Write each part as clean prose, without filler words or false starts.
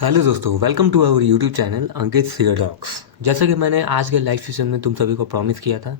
Hello दोस्तों, welcome to our YouTube channel Ankit serial talks. जैसा कि मैंने आज के लाइव सेशन में तुम सभी को प्रॉमिस किया था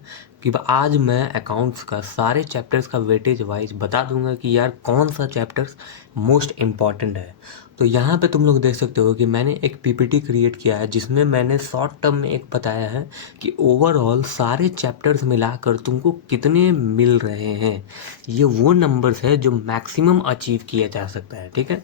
कि आज मैं अकाउंट्स का सारे चैप्टर्स का वेटेज वाइज बता दूंगा कि यार कौन सा चैप्टर्स मोस्ट इम्पॉर्टेंट है। तो यहाँ पे तुम लोग देख सकते हो कि मैंने एक पीपीटी क्रिएट किया है जिसमें मैंने शॉर्ट टर्म में एक बताया है कि ओवरऑल सारे चैप्टर्स मिलाकर तुमको कितने मिल रहे हैं। ये वो नंबर्स है जो मैक्सिमम अचीव किया जा सकता है, ठीक है।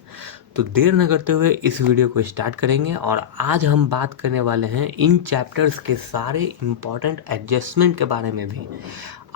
तो देर न करते हुए इस वीडियो को स्टार्ट करेंगे और आज हम बात करने वाले हैं इन चैप्टर्स के सारे इम्पॉर्टेंट एडजस्टमेंट के बारे में भी।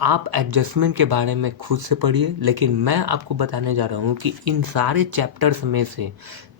आप एडजस्टमेंट के बारे में खुद से पढ़िए, लेकिन मैं आपको बताने जा रहा हूँ कि इन सारे चैप्टर्स में से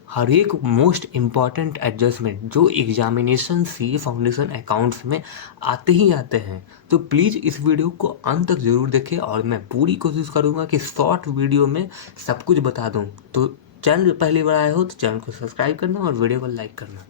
हर एक मोस्ट इम्पॉर्टेंट एडजस्टमेंट जो एग्जामिनेशन सी फाउंडेशन अकाउंट्स में आते ही आते हैं। तो प्लीज़ इस वीडियो को अंत तक ज़रूर देखें और मैं पूरी कोशिश करूँगा कि शॉर्ट वीडियो में सब कुछ बता दूँ। तो चैनल पहली बार आए हो तो चैनल को सब्सक्राइब करना और वीडियो को लाइक करना।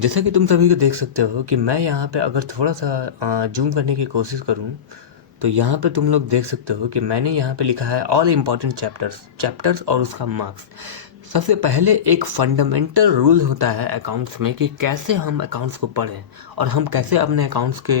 जैसा कि तुम सभी को देख सकते हो कि मैं यहाँ पे अगर थोड़ा सा जूम करने की कोशिश करूँ तो यहाँ पे तुम लोग देख सकते हो कि मैंने यहाँ पे लिखा है ऑल इम्पॉर्टेंट चैप्टर्स और उसका मार्क्स। सबसे पहले एक फंडामेंटल रूल होता है अकाउंट्स में कि कैसे हम अकाउंट्स को पढ़ें और हम कैसे अपने अकाउंट्स के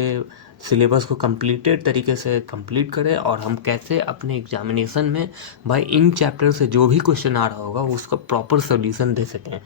सिलेबस को कंप्लीटेड तरीके से कंप्लीट करें और हम कैसे अपने एग्जामिनेशन में भाई इन चैप्टर से जो भी क्वेश्चन आ रहा होगा उसका प्रॉपर सोल्यूशन दे सकें।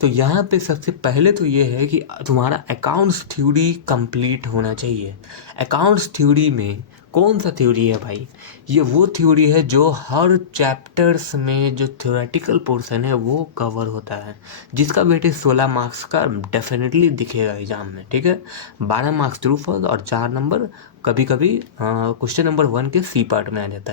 तो यहाँ पे सबसे पहले तो ये है कि तुम्हारा अकाउंट्स थ्योरी कंप्लीट होना चाहिए। अकाउंट्स थ्योरी में कौन सा थ्योरी है भाई? ये वो थ्योरी है जो हर चैप्टर्स में जो थ्योरेटिकल पोर्शन है वो कवर होता है, जिसका वेटेज 16 मार्क्स का डेफिनेटली दिखेगा एग्जाम में, ठीक है। 12 मार्क्स ट्रू फॉल्स और 4 नंबर कभी कभी क्वेश्चन नंबर 1 के सी पार्ट में आ जाता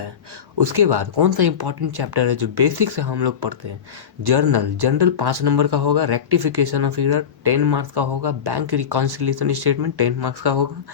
है। उसके बाद कौन सा इंपॉर्टेंट चैप्टर है जो बेसिक से हम लोग पढ़ते हैं? जनरल 5 नंबर का होगा, रेक्टिफिकेशन ऑफ एरर 10 मार्क्स का होगा, बैंक रिकॉन्सिलिएशन स्टेटमेंट 10 मार्क्स का होगा,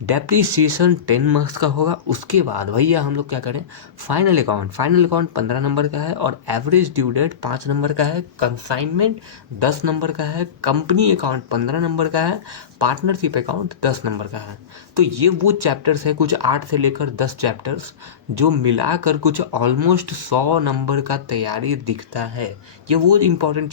डेप्रीसिएशन 10 मार्क्स का होगा। उसके बाद भैया हम लोग क्या करें? फाइनल अकाउंट 15 नंबर का है और एवरेज ड्यू डेट 5 नंबर का है, कंसाइनमेंट 10 नंबर का है, कंपनी अकाउंट 15 नंबर का है, पार्टनरशिप अकाउंट 10 नंबर का है। तो ये वो चैप्टर्स है, कुछ 8 से लेकर 10 चैप्टर्स जो मिलाकर कुछ ऑलमोस्ट 100 नंबर का तैयारी दिखता है। ये वो इम्पोर्टेंट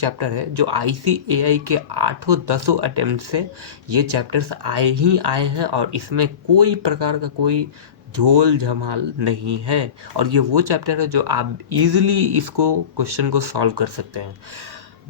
चैप्टर है जो ICAI के 8-10 अटेम्प्ट से ये चैप्टर्स आए ही आए हैं और इसमें कोई प्रकार का कोई झोल झमाल नहीं है। और ये वो चैप्टर है जो आप इजीली इसको क्वेश्चन को सॉल्व कर सकते हैं।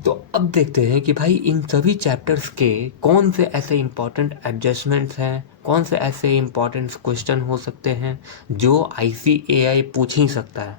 तो अब देखते हैं कि भाई इन सभी चैप्टर्स के कौन से ऐसे इम्पोर्टेंट एडजस्टमेंट्स हैं, कौन से ऐसे इम्पोर्टेंट क्वेश्चन हो सकते हैं जो ICAI पूछ ही सकता है।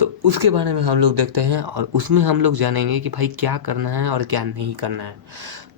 तो उसके बारे में हम लोग देखते हैं और उसमें हम लोग जानेंगे कि भाई क्या करना है और क्या नहीं करना है।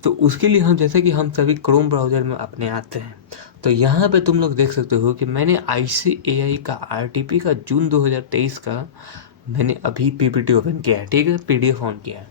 तो उसके लिए हम जैसे कि हम सभी क्रोम ब्राउज़र में अपने आते हैं। तो यहाँ पे तुम लोग देख सकते हो कि मैंने ICAI का RTP का जून 2023 का मैंने अभी PPT ओपन किया है, ठीक है, PDF ऑन किया है।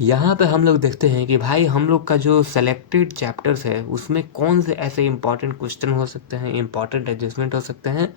यहाँ पे हम लोग देखते हैं कि भाई हम लोग का जो सेलेक्टेड चैप्टर्स है उसमें कौन से ऐसे इंपॉर्टेंट क्वेश्चन हो सकते हैं, इंपॉर्टेंट एडजस्टमेंट हो सकते हैं,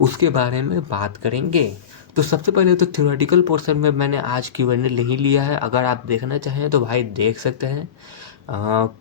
उसके बारे में बात करेंगे। तो सबसे पहले तो थ्योरेटिकल पोर्शन में मैंने आज Q&A नहीं लिया है। अगर आप देखना चाहें तो भाई देख सकते हैं।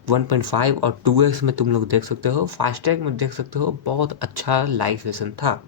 1.5 और 2x में तुम लोग देख सकते हो, फास्टैग में देख सकते हो। बहुत अच्छा लाइव सेशन था।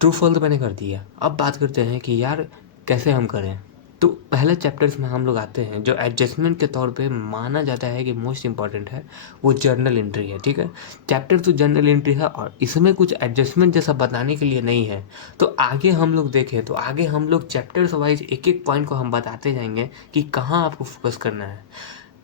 ट्रू फॉल तो मैंने कर दिया। अब बात करते हैं कि यार कैसे हम करें। तो पहले चैप्टर्स में हम लोग आते हैं जो एडजस्टमेंट के तौर पे माना जाता है कि मोस्ट इंपॉर्टेंट है, वो जर्नल एंट्री है, ठीक है। चैप्टर तो जर्नल एंट्री है और इसमें कुछ एडजस्टमेंट जैसा बताने के लिए नहीं है। तो आगे हम लोग देखें तो आगे हम लोग चैप्टर्स वाइज एक एक पॉइंट को हम बताते जाएंगे कि कहाँ आपको फोकस करना है।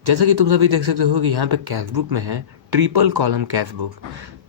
जैसा कि तुम सभी देख सकते हो कि यहाँ पे कैश बुक में है triple column cash book.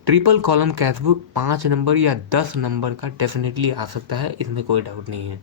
Triple column cash book 5 number या 10 नंबर का डेफिनेटली आ सकता है, इसमें कोई डाउट नहीं है।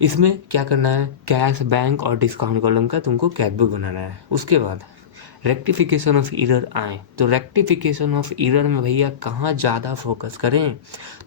इसमें क्या करना है? कैश, बैंक और डिस्काउंट कॉलम का तुमको कैश बुक बनाना है। उसके बाद रेक्टिफिकेशन ऑफ एरर आए तो रेक्टिफिकेशन ऑफ एरर में भैया कहाँ ज़्यादा फोकस करें?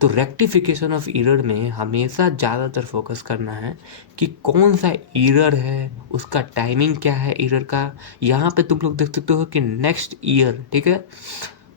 तो रेक्टिफिकेशन ऑफ एरर में हमेशा ज़्यादातर फोकस करना है कि कौन सा एरर है, उसका टाइमिंग क्या है एरर का। यहाँ पे तुम लोग देख सकते हो कि नेक्स्ट ईयर, ठीक है।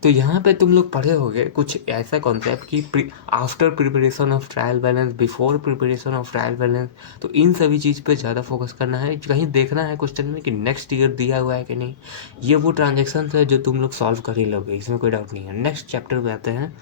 तो यहाँ पे तुम लोग पढ़े होंगे कुछ ऐसा कॉन्सेप्ट कि after preparation of trial balance, before preparation of trial balance. तो इन सभी चीज़ पे ज़्यादा फोकस करना है। कहीं देखना है क्वेश्चन में कि नेक्स्ट ईयर दिया हुआ है कि नहीं। ये वो ट्रांजेक्शन है जो तुम लोग सॉल्व कर ही लोगे, इसमें कोई डाउट नहीं है। नेक्स्ट चैप्टर पे आते हैं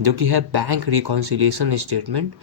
जो कि है बैंक रिकॉन्सिलिएशन स्टेटमेंट।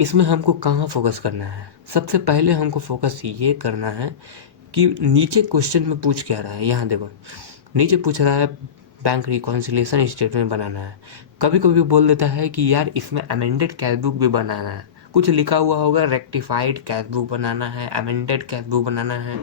इसमें हमको कहाँ फोकस करना है? सबसे पहले हमको फोकस ये करना है कि नीचे क्वेश्चन में पूछ क्या रहा है। यहाँ देखो नीचे पूछ रहा है बैंक रिकॉन्सिलिएशन स्टेटमेंट बनाना है। कभी कभी बोल देता है कि यार इसमें अमेंडेड कैश बुक भी बनाना है, कुछ लिखा हुआ होगा रेक्टिफाइड कैश बुक बनाना है, अमेंडेड कैश बुक बनाना है।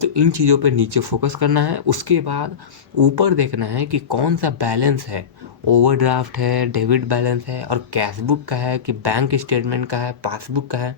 तो इन चीज़ों पे नीचे फोकस करना है। उसके बाद ऊपर देखना है कि कौन सा बैलेंस है, ओवरड्राफ्ट है, डेबिट बैलेंस है और कैश बुक का है कि बैंक स्टेटमेंट का है, पासबुक का है।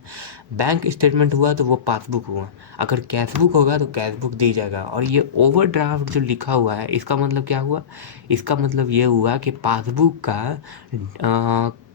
बैंक स्टेटमेंट हुआ तो वो पासबुक हुआ, अगर कैश बुक होगा तो कैश बुक दी जाएगा। और ये ओवरड्राफ्ट जो लिखा हुआ है इसका मतलब क्या हुआ, इसका मतलब ये हुआ कि पासबुक का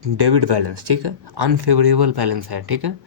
डेबिट बैलेंस, ठीक है, अनफेवरेबल बैलेंस है, ठीक है,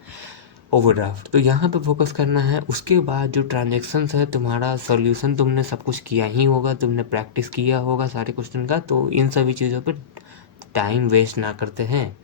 ओवरड्राफ्ट। तो यहाँ पे फोकस करना है। उसके बाद जो ट्रांजेक्शन्स है तुम्हारा सॉल्यूशन तुमने सब कुछ किया ही होगा, तुमने प्रैक्टिस किया होगा सारे क्वेश्चन का, तो इन सभी चीज़ों पे टाइम वेस्ट ना करते हैं।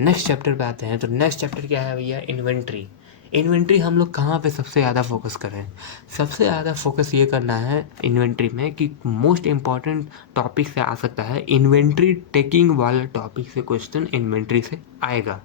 नेक्स्ट चैप्टर पे आते हैं। तो नेक्स्ट चैप्टर क्या है भैया, इन्वेंट्री। इन्वेंट्री हम लोग कहाँ पे सबसे ज़्यादा फोकस करें, सबसे ज़्यादा फोकस ये करना है इन्वेंट्री में कि मोस्ट इम्पॉर्टेंट टॉपिक से आ सकता है इन्वेंट्री टेकिंग वाला टॉपिक से क्वेश्चन इन्वेंट्री से आएगा।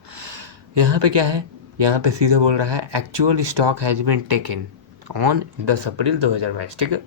यहाँ पे क्या है, यहाँ पे सीधे बोल रहा है actual stock has been taken on 10 April 2022, ठीक है।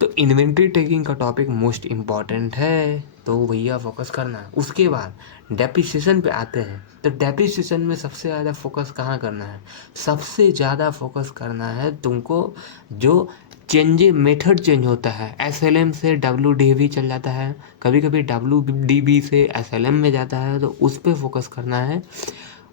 तो इन्वेंट्री टेकिंग का टॉपिक मोस्ट इम्पॉर्टेंट है, तो भैया फोकस करना है। उसके बाद डेप्रिसिएशन पे आते हैं। तो डेप्रिसिएशन में सबसे ज़्यादा फोकस कहाँ करना है, सबसे ज़्यादा फोकस करना है तुमको जो मेथड चेंज होता है, SLM से WDV चल जाता है, कभी कभी WDB से SLM में जाता है, तो उस पर फोकस करना है,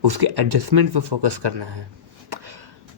उसके एडजस्टमेंट पे फोकस करना है।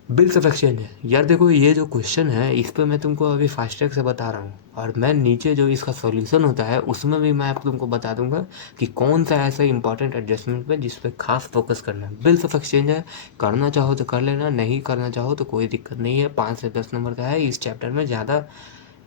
बिल्स ऑफ एक्सचेंज है यार, देखो ये जो क्वेश्चन है इस पर मैं तुमको अभी फास्ट ट्रैक से बता रहा हूँ, और मैं नीचे जो इसका सॉल्यूशन होता है उसमें भी मैं आप तुमको बता दूंगा कि कौन सा ऐसा इंपॉर्टेंट एडजस्टमेंट पे जिस पे खास फोकस करना है। बिल्स ऑफ एक्सचेंज है, करना चाहो तो कर लेना, नहीं करना चाहो तो कोई दिक्कत नहीं है। 5 से 10 नंबर का है, इस चैप्टर में ज़्यादा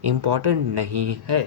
इम्पॉर्टेंट नहीं है।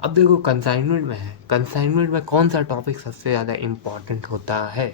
अब देखो कंसाइनमेंट में है, कंसाइनमेंट में कौन सा टॉपिक सबसे ज़्यादा इम्पॉर्टेंट होता है।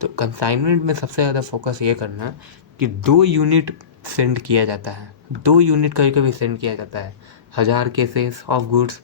तो कंसाइनमेंट में सबसे ज़्यादा फोकस ये करना है कि 2 यूनिट सेंड किया जाता है, 2 यूनिट कभी कभी सेंड किया जाता है। 1000 केसेस ऑफ गुड्स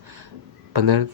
15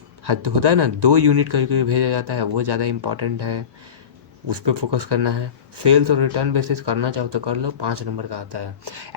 होता है ना, 2 यूनिट कभी कभी भेजा जाता है, वो ज़्यादा इंपॉर्टेंट है, उस पर फोकस करना है। सेल्स और रिटर्न बेसिस करना चाहो तो कर लो, 5 नंबर का आता है।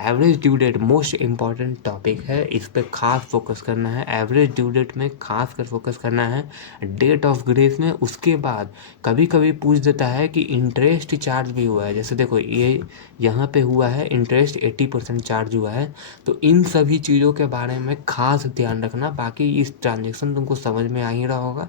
Average due date most important topic है, इस पर खास फोकस करना है। एवरेज ड्यू डेट में खास कर फोकस करना है, डेट ऑफ ग्रेस में। उसके बाद कभी कभी पूछ देता है कि इंटरेस्ट चार्ज भी हुआ है, जैसे देखो ये यहाँ पे हुआ है इंटरेस्ट 80% चार्ज हुआ है, तो इन सभी चीज़ों के बारे में खास ध्यान रखना। बाकी इस ट्रांजेक्शन तुमको समझ में आ ही रहा होगा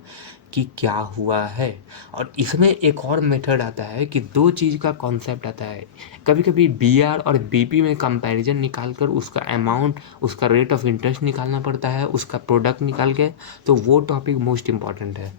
कि क्या हुआ है। और इसमें एक और मेथड आता है कि 2 चीज़ का कॉन्सेप्ट आता है। कभी कभी BR और BP में कंपैरिजन निकाल कर उसका अमाउंट, उसका रेट ऑफ इंटरेस्ट निकालना पड़ता है, उसका प्रोडक्ट निकाल के, तो वो टॉपिक मोस्ट इम्पॉर्टेंट है।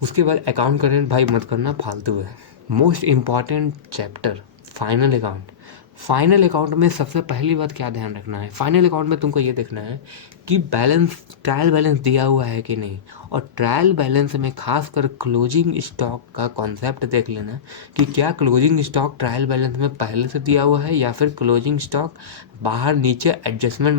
उसके बाद अकाउंट करेंट भाई मत करना, फालतू है। Most important chapter final account. Final account में सबसे पहली बात क्या ध्यान रखना है, फाइनल अकाउंट में तुमको ये देखना है कि बैलेंस, ट्रायल बैलेंस दिया हुआ है कि नहीं। और ट्रायल बैलेंस में खासकर क्लोजिंग स्टॉक का कॉन्सेप्ट देख लेना कि क्या क्लोजिंग स्टॉक ट्रायल बैलेंस में पहले से दिया हुआ है या फिर क्लोजिंग स्टॉक बाहर नीचे एडजस्टमेंट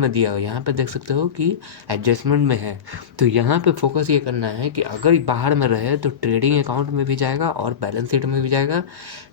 में दिया हुआ है। यहाँ पे देख सकते हो कि एडजस्टमेंट में है, तो यहाँ पे फोकस ये करना है कि अगर बाहर में रहे तो ट्रेडिंग अकाउंट में भी जाएगा और बैलेंस शीट में भी जाएगा।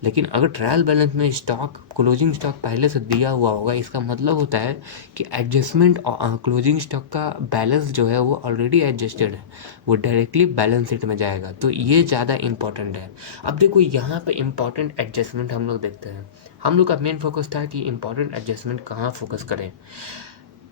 लेकिन अगर ट्रायल बैलेंस में स्टॉक, क्लोजिंग स्टॉक पहले से दिया हुआ होगा, इसका मतलब होता है कि एडजस्टमेंट क्लोजिंग स्टॉक का बैलेंस जो है वो ऑलरेडी एडजस्टेड है, वो डायरेक्टली बैलेंस शीट में जाएगा, तो ये ज़्यादा इंपॉर्टेंट है। अब देखो यहाँ पे इंपॉर्टेंट एडजस्टमेंट हम लोग देखते हैं। हम लोग का मेन फोकस था कि इंपॉर्टेंट एडजस्टमेंट कहाँ फोकस करें।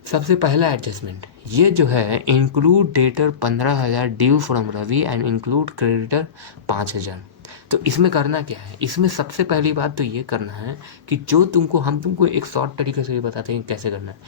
सबसे पहला एडजस्टमेंट ये जो है, include debtor 15,000 due from Ravi and include creditor 5,000। तो इसमें करना क्या है, इसमें सबसे पहली बात तो ये करना है कि जो तुमको, हम तुमको एक शॉर्ट तरीके से ये बताते हैं कैसे करना है।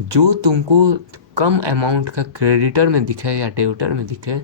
जो तुमको कम अमाउंट का क्रेडिटर में दिखे या डेबिटर में दिखे,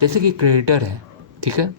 जैसे कि क्रेडिटर है, ठीक है,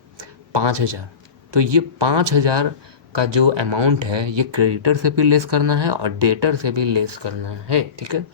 5,000, तो ये 5,000 का जो अमाउंट है ये क्रेडिटर से भी लेस करना है और डेटर से भी लेस करना है, ठीक है।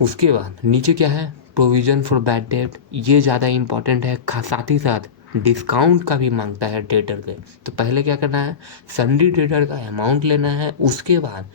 उसके बाद नीचे क्या है, प्रोविज़न फॉर बैड डेट, ये ज़्यादा इंपॉर्टेंट है। साथ ही साथ डिस्काउंट का भी मांगता है डेटर पे। तो पहले क्या करना है, सन्डी डेटर का अमाउंट लेना है। उसके बाद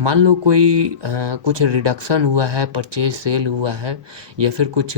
मान लो कोई कुछ रिडक्शन हुआ है, परचेज सेल हुआ है, या फिर कुछ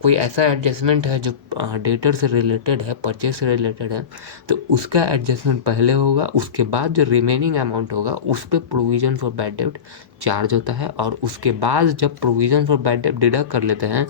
कोई ऐसा एडजस्टमेंट है जो डेटर से रिलेटेड है, परचेज से रिलेटेड है, तो उसका एडजस्टमेंट पहले होगा, उसके बाद जो रिमेनिंग अमाउंट होगा उस पर प्रोविज़न फॉर बैड डेब्ट चार्ज होता है, और उसके बाद जब प्रोविज़न फॉर बैड डेब्ट डिडक्ट कर लेते हैं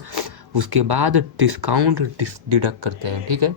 उसके बाद डिस्काउंट डिडक्ट करते हैं, ठीक है।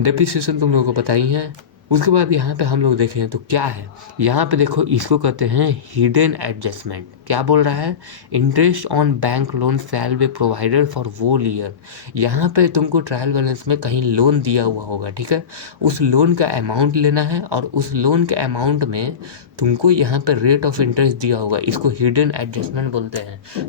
डेप्रिसिएशन तुम लोगों को पता ही है। उसके बाद यहाँ पे हम लोग देखें तो क्या है, यहाँ पे देखो इसको कहते हैं हिडन एडजस्टमेंट। क्या बोल रहा है, interest on bank loan shall be provided for whole year. यहाँ पे तुमको ट्रायल बैलेंस में कहीं लोन दिया हुआ होगा, ठीक है, उस लोन का अमाउंट लेना है और उस लोन के अमाउंट में तुमको यहाँ पे रेट ऑफ इंटरेस्ट दिया होगा, इसको हिडन एडजस्टमेंट बोलते हैं।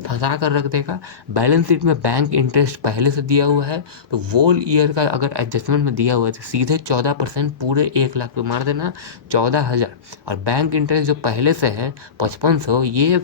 फंसा कर रख देगा। बैलेंस शीट में बैंक इंटरेस्ट पहले से दिया हुआ है, तो वोल ईयर का अगर एडजस्टमेंट में दिया हुआ है तो सीधे 14% पूरे 1 लाख पे मार देना, 14,000। और बैंक इंटरेस्ट जो पहले से है 5500, ये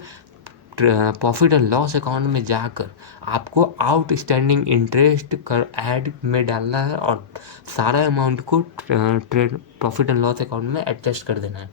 प्रॉफिट एंड लॉस अकाउंट में जाकर आपको आउटस्टैंडिंग इंटरेस्ट कर ऐड में डालना है और सारा अमाउंट को trade profit and loss account में एडजस्ट कर देना है।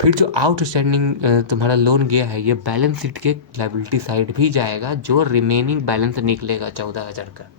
फिर जो आउटस्टैंडिंग तुम्हारा लोन गया है ये बैलेंस शीट के लायबिलिटी साइड भी जाएगा, जो रिमेनिंग बैलेंस निकलेगा 14,000 का,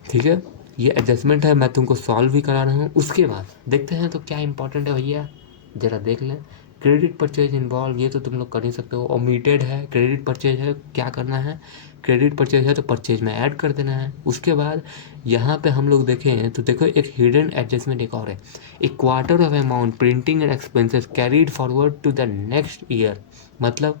ठीक है। ये एडजस्टमेंट है, मैं तुमको सॉल्व भी करा रहा हूँ। उसके बाद देखते हैं तो क्या इंपॉर्टेंट है भैया, ज़रा देख लें। क्रेडिट परचेज इन्वॉल्व, ये तो तुम लोग कर ही सकते हो। ओमिटेड है, क्रेडिट परचेज है, क्या करना है, क्रेडिट परचेज है तो परचेज में ऐड कर देना है। उसके बाद यहाँ पे हम लोग देखें तो देखो एक हिडन एडजस्टमेंट एक और है, एक quarter of amount printing and expenses carried forward to the next year. मतलब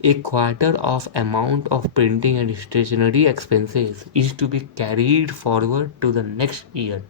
a quarter of amount of printing and stationery expenses is to be carried forward to the next year।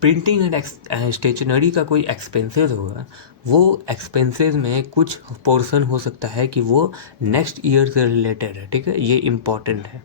Printing and stationery का कोई expenses होगा, वो expenses में कुछ portion हो सकता है कि वो नेक्स्ट ईयर से रिलेटेड है, ठीक है, ये इम्पॉर्टेंट है।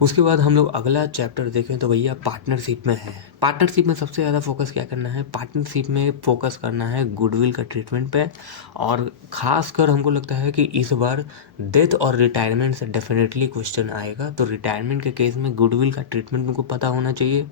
उसके बाद हम लोग अगला चैप्टर देखें तो भैया पार्टनरशिप में है। पार्टनरशिप में सबसे ज़्यादा फोकस क्या करना है, पार्टनरशिप में फोकस करना है गुडविल का ट्रीटमेंट पे, और ख़ास कर हमको लगता है कि इस बार डेथ और रिटायरमेंट से डेफिनेटली क्वेश्चन आएगा, तो रिटायरमेंट के केस में गुडविल का ट्रीटमेंट तुमको पता होना चाहिए।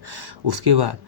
उसके बाद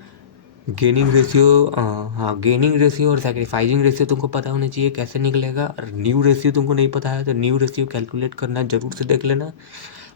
गेनिंग रेशियो, हाँ गेनिंग रेशियो और सैक्रिफाइसिंग रेशियो तुमको पता होना चाहिए कैसे निकलेगा, और न्यू रेशियो तुमको नहीं पता है तो न्यू रेशियो कैलकुलेट करना जरूर से देख लेना।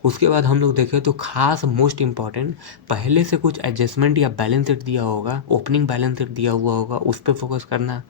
उसके बाद हम लोग देखें तो खास मोस्ट इम्पॉर्टेंट, पहले से कुछ एडजस्टमेंट या बैलेंस शीट दिया होगा, ओपनिंग बैलेंस शीट दिया हुआ होगा, उस पर फोकस करना।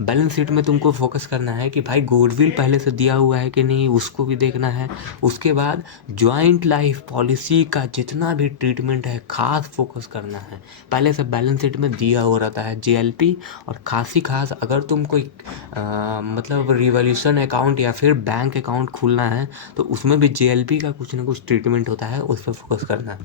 बैलेंस शीट में तुमको फोकस करना है कि भाई गुडविल पहले से दिया हुआ है कि नहीं, उसको भी देखना है। उसके बाद जॉइंट लाइफ पॉलिसी का जितना भी ट्रीटमेंट है खास फोकस करना है, पहले से बैलेंस शीट में दिया हो रहता है जेएलपी। और खासी खास अगर तुम कोई मतलब रिवॉल्यूशन अकाउंट या फिर बैंक अकाउंट खोलना है तो उसमें भी जेएलपी का कुछ ना कुछ ट्रीटमेंट होता है, उस पर फोकस करना है।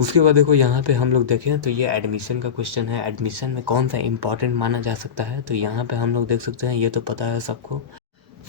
उसके बाद देखो यहाँ पे हम लोग देखें तो ये एडमिशन का क्वेश्चन है, एडमिशन में कौन सा इंपॉर्टेंट माना जा सकता है, तो यहाँ पे हम लोग देख सकते हैं, ये तो पता है सबको।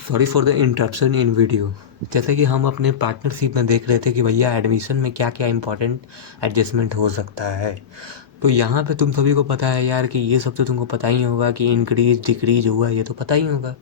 Sorry for the interruption in video. जैसे कि हम अपने पार्टनरशिप में देख रहे थे कि भैया एडमिशन में क्या क्या इंपॉर्टेंट एडजस्टमेंट हो सकता है, तो यहाँ पे तुम सभी को पता है यार कि ये सब तो तुमको पता ही होगा कि इंक्रीज डिक्रीज हुआ, ये तो पता ही होगा।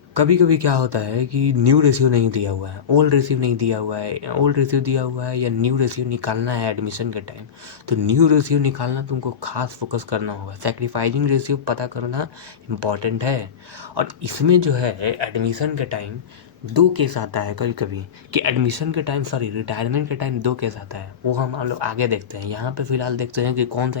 कभी कभी क्या होता है कि न्यू रेशियो नहीं दिया हुआ है, ओल्ड रेशियो नहीं दिया हुआ है, ओल्ड रेशियो दिया हुआ है या न्यू रेशियो निकालना है एडमिशन के टाइम, तो न्यू रेशियो निकालना तुमको खास फोकस करना होगा। सैक्रिफाइसिंग रेशियो पता करना इम्पॉर्टेंट है। और इसमें जो है एडमिशन के टाइम दो केस आता है कभी कभी, कि एडमिशन के टाइम सॉरी रिटायरमेंट के टाइम दो केस आता है, वो हम लोग आगे देखते हैं। यहाँ पे फिलहाल देखते हैं कि कौन सा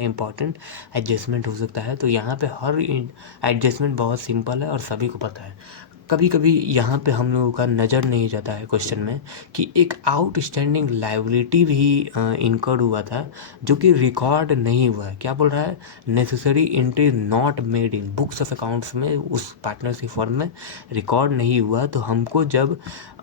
इंपॉर्टेंट एडजस्टमेंट हो सकता है। तो यहाँ पे हर एडजस्टमेंट बहुत सिंपल है और सभी को पता है। कभी कभी यहाँ पे हम लोगों का नज़र नहीं जाता है क्वेश्चन में कि एक आउटस्टैंडिंग लायबिलिटी भी इनकर्ड हुआ था जो कि रिकॉर्ड नहीं हुआ है। क्या बोल रहा है, necessary entry not made in books of accounts में, उस पार्टनरशिप फर्म में रिकॉर्ड नहीं हुआ, तो हमको जब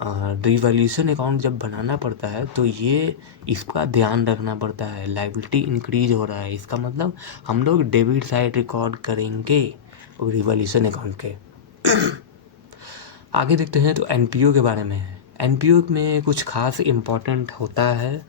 रिवॉल्यूशन अकाउंट जब बनाना पड़ता है तो ये इसका ध्यान रखना पड़ता है। लायबिलिटी इंक्रीज हो रहा है, इसका मतलब हम लोग डेबिट साइड रिकॉर्ड करेंगे रिवॉल्यूशन अकाउंट के। आगे देखते हैं तो एनपीओ के बारे में है। एनपीओ में कुछ खास इम्पोर्टेंट होता है,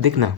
देखना।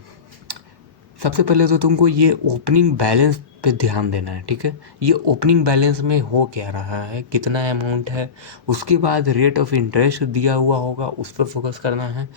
सबसे पहले तो तुमको ये ओपनिंग बैलेंस पे ध्यान देना है, ठीक है। ये ओपनिंग बैलेंस में हो क्या रहा है, कितना अमाउंट है, उसके बाद रेट ऑफ इंटरेस्ट दिया हुआ होगा, उस पर फोकस करना है।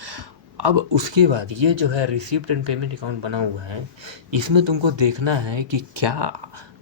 अब उसके बाद ये जो है रिसिप्ट एंड पेमेंट अकाउंट बना हुआ है, इसमें तुमको देखना है कि क्या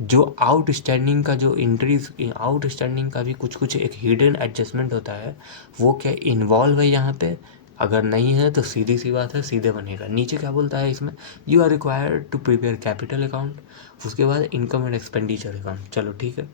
जो आउटस्टैंडिंग का जो इंट्रीज, आउटस्टैंडिंग का भी कुछ कुछ एक हिडन एडजस्टमेंट होता है, वो क्या इन्वॉल्व है यहाँ पे अगर नहीं है तो सीधी सी बात है सीधे बनेगा। नीचे क्या बोलता है इसमें, you are required to prepare capital account, उसके बाद इनकम एंड एक्सपेंडिचर अकाउंट। चलो ठीक है,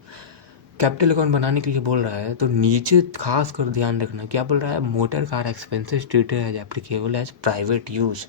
कैपिटल अकाउंट बनाने के लिए बोल रहा है तो नीचे खास कर ध्यान रखना क्या बोल रहा है, motor car expenses treated as applicable as private use.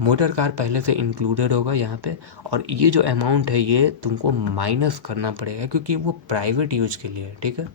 Motor car पहले से इंक्लूडेड होगा यहाँ पे, और ये जो अमाउंट है ये तुमको माइनस करना पड़ेगा क्योंकि वो प्राइवेट यूज के लिए है, ठीक है।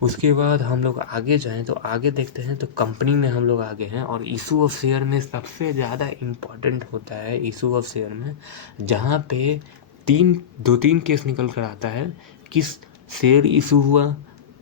उसके बाद हम लोग आगे जाएं तो आगे देखते हैं, तो कंपनी में हम लोग आगे हैं, और इशू ऑफ शेयर में सबसे ज़्यादा इम्पॉर्टेंट होता है इशू ऑफ शेयर में, जहाँ पे दो तीन केस निकल कर आता है कि शेयर इशू हुआ,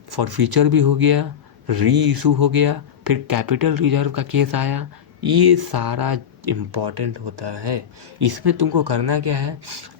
फॉर फ्यूचर भी हो गया, री इशू हो गया, फिर कैपिटल रिजर्व का केस आया। ये सारा इम्पॉर्टेंट होता है। इसमें तुमको करना क्या है,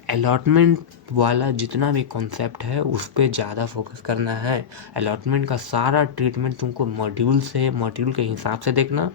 अलॉटमेंट वाला जितना भी कॉन्सेप्ट है उस पर ज़्यादा फोकस करना है। अलॉटमेंट का सारा ट्रीटमेंट तुमको मॉड्यूल के हिसाब से देखना,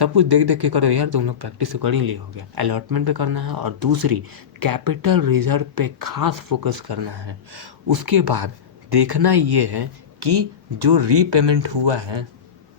सब कुछ देख देख के करो यार, तुम लोग प्रैक्टिस तो कर ही लिए हो गया। अलॉटमेंट पे करना है, और दूसरी कैपिटल रिजर्व पे खास फोकस करना है। उसके बाद देखना ये है कि जो रीपेमेंट हुआ है,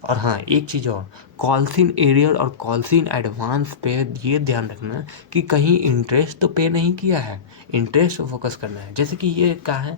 और हाँ एक चीज़ और, कॉल्स इन एरियर और कॉल्स इन एडवांस पे ये ध्यान रखना कि कहीं इंटरेस्ट तो पे नहीं किया है, इंटरेस्ट पे फोकस करना है। जैसे कि ये क्या है,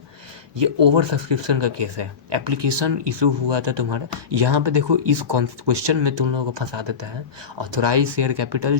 ये ओवर सब्सक्रिप्शन का केस है, एप्लीकेशन इशू हुआ था तुम्हारा। यहाँ पे देखो इस क्वेश्चन में तुम लोगों को फंसा देता है, ऑथोराइज शेयर कैपिटल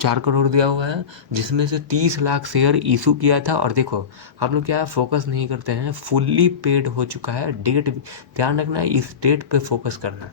4 करोड़ दिया हुआ है, जिसमें से 30 लाख शेयर इशू किया था। और देखो हम लोग क्या फोकस नहीं करते हैं, फुल्ली पेड हो चुका है, डेट भी ध्यान रखना है, इस डेट पे फोकस करना।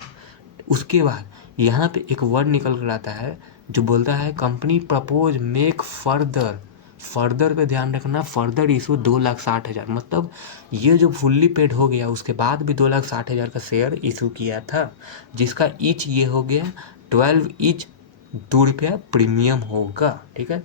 उसके बाद यहाँ पे एक वर्ड निकल कर आता है जो बोलता है कंपनी प्रपोज मेक फर्दर पे ध्यान रखना, फर्दर इशू 2,60,000, मतलब ये जो फुल्ली पेड हो गया उसके बाद भी 2,60,000 का शेयर इशू किया था, जिसका ईच ये हो गया 12 ईच ₹2 प्रीमियम होगा, ठीक है।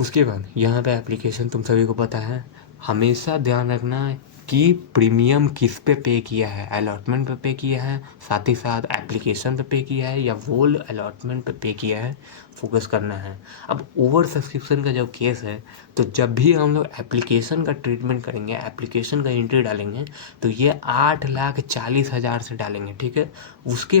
उसके बाद यहाँ पे एप्लीकेशन तुम सभी को पता है, हमेशा ध्यान रखना कि प्रीमियम किस पे किया है, अलॉटमेंट पे किया है, साथ ही साथ एप्लीकेशन पे किया है, या वोल अलॉटमेंट पे किया है, फोकस करना है। अब ओवर सब्सक्रिप्शन का जब केस है, तो जब भी हम लोग एप्लीकेशन का ट्रीटमेंट करेंगे, एप्लीकेशन का एंट्री डालेंगे, तो ये 8,40,000 से डालेंगे, ठीक है। उसके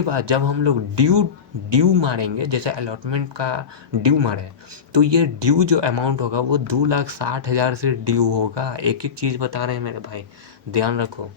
बाद जब हम लोग ड्यू मारेंगे, जैसे अलॉटमेंट का ड्यू मारे, तो ये ड्यू जो अमाउंट होगा वो 2,60,000 से ड्यू होगा। एक एक चीज़ बता रहे हैं मेरे भाई, ध्यान रखो।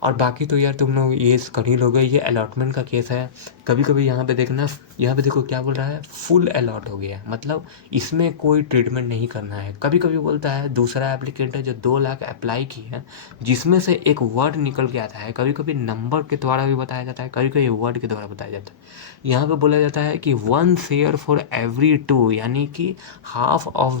और बाकी तो यार तुम लोग ये कर ही लोगे, ये अलॉटमेंट का केस है। कभी कभी यहाँ पे देखना, यहाँ पे देखो क्या बोल रहा है, फुल अलॉट हो गया, मतलब इसमें कोई ट्रीटमेंट नहीं करना है। कभी कभी बोलता है दूसरा एप्लीकेंट है जो 2 लाख अप्लाई की है, जिसमें से एक वर्ड निकल के आता है, कभी कभी नंबर के द्वारा भी बताया जाता है, कभी कभी वर्ड के द्वारा बताया जाता है। यहाँ पे बोला जाता है कि 1 शेयर फॉर एवरी 2, यानी कि half of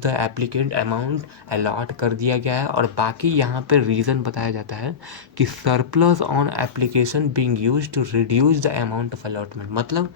the applicant amount allot कर दिया गया है। और बाकी यहाँ पे रीज़न बताया जाता है कि surplus on application being used to reduce the amount of allotment, मतलब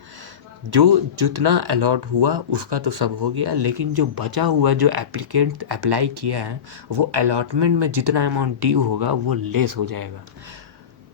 जो जितना अलॉट हुआ उसका तो सब हो गया, लेकिन जो बचा हुआ जो एप्लीकेंट अप्लाई किया है वो अलॉटमेंट में जितना अमाउंट ड्यू होगा वो लेस हो जाएगा।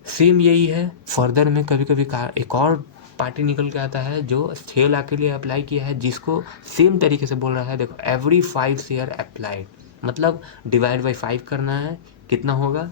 सेम यही है फर्दर में, कभी कभी एक और पार्टी निकल के आता है जो 6 लाख के लिए अप्लाई किया है, जिसको सेम तरीके से बोल रहा है, देखो एवरी 5 शेयर अप्लाइड, मतलब डिवाइड बाई 5 करना है, कितना होगा,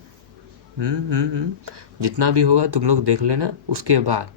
जितना भी होगा तुम लोग देख लेना। उसके बाद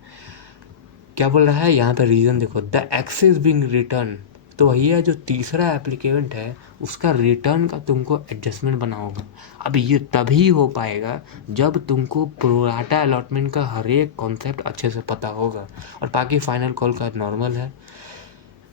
क्या बोल रहा है यहाँ पे, रीज़न देखो, द एक्सेस बिंग रिटर्न, तो भैया जो तीसरा एप्लीकेंट है उसका रिटर्न का तुमको एडजस्टमेंट बना होगा। अब ये तभी हो पाएगा जब तुमको प्रोराटा अलॉटमेंट का हर एक कॉन्सेप्ट अच्छे से पता होगा, और बाकी फाइनल कॉल का नॉर्मल है।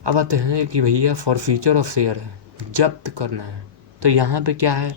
अब आते हैं कि भैया फॉर फ्यूचर ऑफ शेयर है, जब्त करना है, तो यहाँ पे क्या है,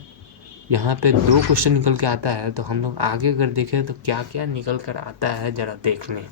यहाँ पे 2 क्वेश्चन निकल के आता है, तो हम लोग आगे अगर देखें तो क्या क्या निकल कर आता है ज़रा देख लें।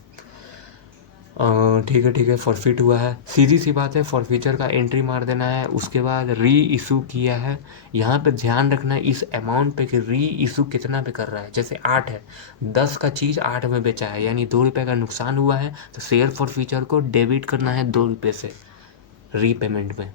ठीक है, फॉरफिट हुआ है, सीधी सी बात है, फॉरफीचर का एंट्री मार देना है। उसके बाद री इशू किया है, यहाँ पे ध्यान रखना है इस अमाउंट पे कि री इशू कितना पे कर रहा है। जैसे 8 है, 10 का चीज़ 8 में बेचा है, यानी ₹2 का नुकसान हुआ है, तो शेयर फॉरफीचर को डेबिट करना है ₹2 से रीपेमेंट में।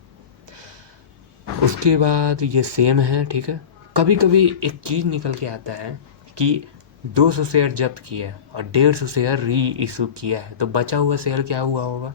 उसके बाद ये सेम है, ठीक है। कभी कभी एक चीज़ निकल के आता है कि 200 शेयर जब्त किया है और 150 शेयर री इशू किया है, तो बचा हुआ शेयर क्या हुआ होगा,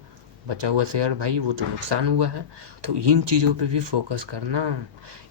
बचा हुआ शेयर भाई वो तो नुकसान हुआ है। तो इन चीज़ों पे भी फोकस करना।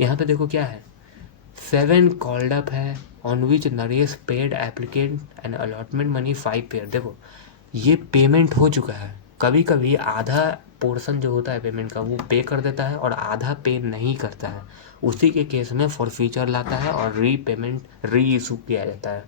यहाँ पे देखो क्या है, 7 कॉल्ड अप है, on which Naresh paid applicant and allotment money 5 pair. देखो ये पेमेंट हो चुका है, कभी कभी आधा पोर्शन जो होता है पेमेंट का वो पे कर देता है और आधा पे नहीं करता है, उसी के केस में फॉरफीचर लाता है और रीपेमेंट री इशू किया जाता है।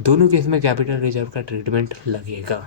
दोनों केस में कैपिटल रिजर्व का ट्रीटमेंट लगेगा।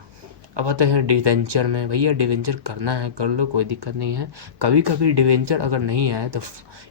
अब आते हैं डिवेंचर में। भैया डिवेंचर करना है कर लो, कोई दिक्कत नहीं है। कभी कभी डिवेंचर अगर नहीं आए तो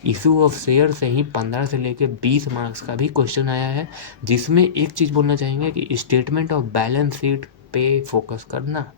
इशू ऑफ शेयर से ही 15 से लेकर 20 मार्क्स का भी क्वेश्चन आया है, जिसमें एक चीज़ बोलना चाहेंगे कि स्टेटमेंट ऑफ बैलेंस शीट पे फोकस करना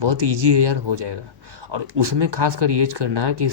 बहुत ईजी है यार, हो जाएगा। और उसमें खास कर ये करना है कि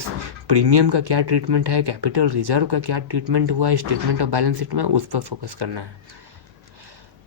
प्रीमियम का क्या ट्रीटमेंट है, कैपिटल रिजर्व का क्या ट्रीटमेंट हुआ है स्टेटमेंट ऑफ बैलेंस शीट में, उस पर फोकस करना है।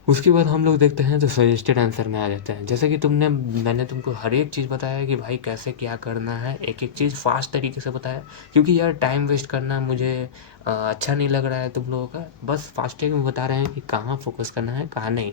उसके बाद हम लोग देखते हैं तो सजेस्टेड आंसर में आ जाते हैं। जैसे कि मैंने तुमको हर एक चीज़ बताया कि भाई कैसे क्या करना है, एक एक चीज़ फास्ट तरीके से बताया, क्योंकि यार टाइम वेस्ट करना मुझे अच्छा नहीं लग रहा है तुम लोगों का। बस फास्ट में बता रहे हैं कि कहाँ फोकस करना है कहाँ नहीं।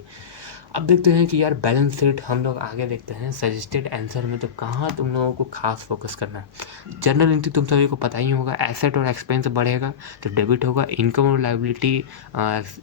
अब देखते हैं कि यार बैलेंस शीट हम लोग आगे देखते हैं सजेस्टेड आंसर में, तो कहाँ तुम लोगों को खास फोकस करना है। जनरल एंट्री तुम सभी को पता ही होगा, एसेट और एक्सपेंस बढ़ेगा तो डेबिट होगा, इनकम और लाइबिलिटी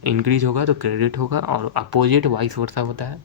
इंक्रीज होगा तो क्रेडिट होगा, और अपोजिट वाइस वर्सा होता है।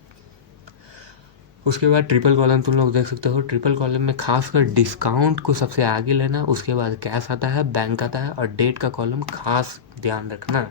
उसके बाद ट्रिपल कॉलम तुम लोग देख सकते हो, ट्रिपल कॉलम में खासकर डिस्काउंट को सबसे आगे लेना, उसके बाद कैश आता है, बैंक आता है, और डेट का कॉलम खास ध्यान रखना।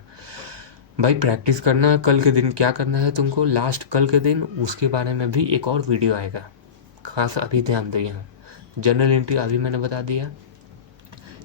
भाई प्रैक्टिस करना, कल के दिन क्या करना है तुमको, लास्ट कल के दिन उसके बारे में भी एक और वीडियो आएगा, खास अभी ध्यान दो। यहाँ जनरल एंट्री अभी मैंने बता दिया,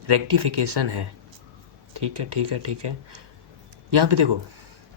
रेक्टिफिकेशन है, ठीक है ठीक है ठीक है। यहाँ पे देखो,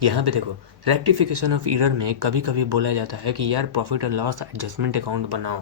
यहाँ पे देखो, रेक्टिफिकेशन ऑफ एरर में कभी कभी बोला जाता है कि यार profit and loss adjustment account बनाओ।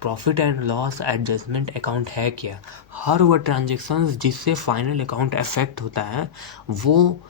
Profit and loss adjustment account है क्या? हर वो ट्रांजेक्शन्स जिससे फाइनल अकाउंट अफेक्ट होता है वो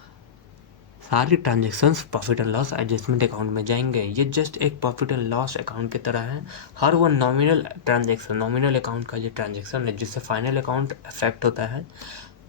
सारे transactions profit and loss adjustment account में जाएंगे। ये जस्ट एक प्रॉफिट एंड लॉस अकाउंट की तरह है। हर वो नॉमिनल ट्रांजेक्शन, नॉमिनल अकाउंट का जो ट्रांजेक्शन है जिससे फाइनल अकाउंट अफेक्ट होता है,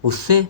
उससे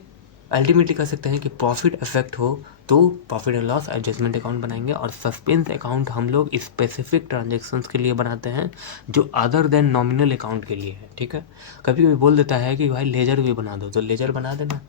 अल्टीमेटली कह सकते हैं कि प्रॉफिट अफेक्ट हो तो profit and loss adjustment account बनाएंगे। और सस्पेंस अकाउंट हम लोग स्पेसिफिक ट्रांजेक्शन्स के लिए बनाते हैं जो अदर देन नॉमिनल अकाउंट के लिए है, ठीक है। कभी कभी बोल देता है कि भाई लेजर भी बना दो, तो लेजर बना देना,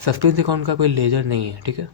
सस्पेंस अकाउंट का कोई लेजर नहीं है, ठीक है।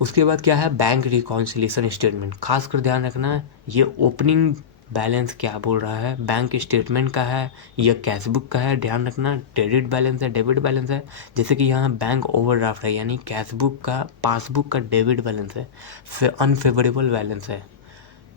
उसके बाद क्या है, बैंक रिकॉन्सिलिएशन स्टेटमेंट, खास कर ध्यान रखना है ये ओपनिंग बैलेंस क्या बोल रहा है, बैंक स्टेटमेंट का है या कैशबुक का है, ध्यान रखना। क्रेडिट बैलेंस है, डेबिट बैलेंस है, जैसे कि यहाँ बैंक ओवरड्राफ्ट है, यानी कैशबुक का पासबुक का डेबिट बैलेंस है, फिर अनफेवरेबल बैलेंस है,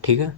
ठीक है।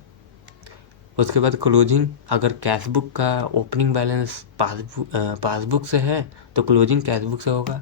उसके बाद क्लोजिंग, अगर कैशबुक का ओपनिंग बैलेंस पासबुक से है तो क्लोजिंग कैशबुक से होगा।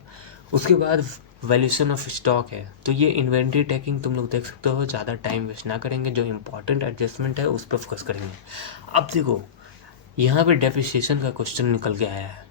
उसके बाद वैल्यूएशन ऑफ स्टॉक है, तो ये इन्वेंट्री टेकिंग तुम लोग देख सकते हो, ज़्यादा टाइम वेस्ट ना करेंगे, जो इंपॉर्टेंट एडजस्टमेंट है उस पर फोकस करेंगे। अब देखो यहाँ पे डेप्रिसिएशन का क्वेश्चन निकल के आया है।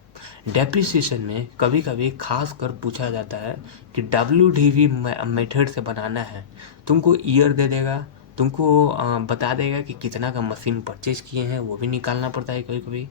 डेप्रिसिएशन में कभी कभी खास कर पूछा जाता है कि WDV मेथड से बनाना है, तुमको ईयर दे देगा, तुमको बता देगा कि कितना का मशीन परचेज किए हैं, वो भी निकालना पड़ता है कभी कभी।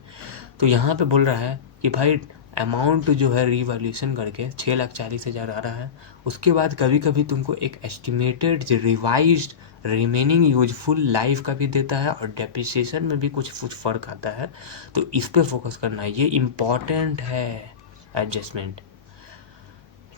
तो यहाँ पे बोल रहा है कि भाई अमाउंट जो है रिवैल्यूएशन करके 6,40,000 आ रहा है। उसके बाद कभी कभी तुमको एक estimated revised remaining useful life का भी देता है, और डेप्रिसिएशन में भी कुछ कुछ फ़र्क आता है, तो इस पर फोकस करना है, ये इम्पॉर्टेंट है एडजस्टमेंट।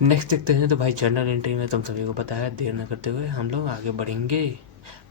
नेक्स्ट देखते हैं, तो भाई जर्नल एंट्री में तुम सभी को पता है, देर न करते हुए हम लोग आगे बढ़ेंगे।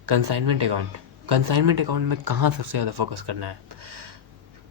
कंसाइनमेंट अकाउंट, कंसाइनमेंट अकाउंट में कहाँ सबसे ज़्यादा फोकस करना है?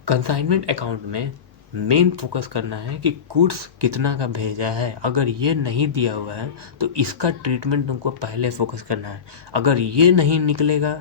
कंसाइनमेंट अकाउंट में मेन फोकस करना है कि गुड्स कितना का भेजा है, अगर ये नहीं दिया हुआ है तो इसका ट्रीटमेंट तुमको पहले फोकस करना है। अगर ये नहीं निकलेगा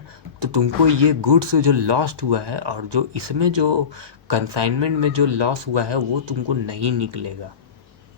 तो तुमको ये गुड्स जो लॉस्ट हुआ है और जो इसमें जो कंसाइनमेंट में जो लॉस हुआ है वो तुमको नहीं निकलेगा।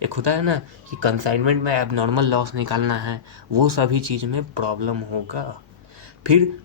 एक होता है ना कि कंसाइनमेंट में एबनॉर्मल लॉस निकालना है, वो सभी चीज़ में प्रॉब्लम होगा। फिर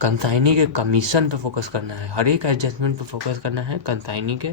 कंसाइनी के कमीशन पे फोकस करना है, हर एक एडजस्टमेंट पे फोकस करना है कंसाइनी के।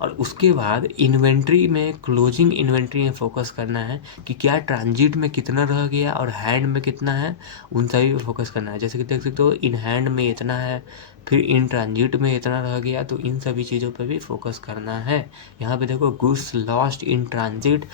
और उसके बाद इन्वेंट्री में, क्लोजिंग इन्वेंट्री में फोकस करना है कि क्या ट्रांजिट में कितना रह गया और हैंड में कितना है, उन सभी पे फोकस करना है। जैसे कि देख सकते हो इन हैंड में इतना है, फिर इन ट्रांजिट में इतना रह गया, तो इन सभी चीज़ों पे भी फोकस करना है। यहाँ पे देखो गुड्स लॉस्ट इन ट्रांजिट,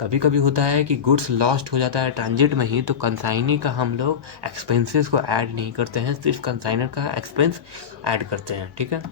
कभी कभी होता है कि गुड्स लॉस्ट हो जाता है ट्रांजिट में ही, तो कंसाइनी का हम लोग एक्सपेंसेस को ऐड नहीं करते हैं, सिर्फ कंसाइनर का एक्सपेंस ऐड करते हैं, ठीक है।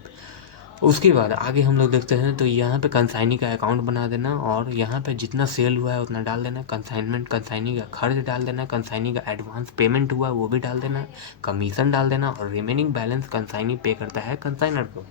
उसके बाद आगे हम लोग देखते हैं तो यहाँ पे कंसाइनी का अकाउंट बना देना और यहाँ पे जितना सेल हुआ है उतना डाल देना, कंसाइनमेंट कंसाइनी का खर्च डाल देना, कंसाइनी का एडवांस पेमेंट हुआ वो भी डाल देना, कमीशन डाल देना और रिमेनिंग बैलेंस कंसाइनी पे करता है कंसाइनर को।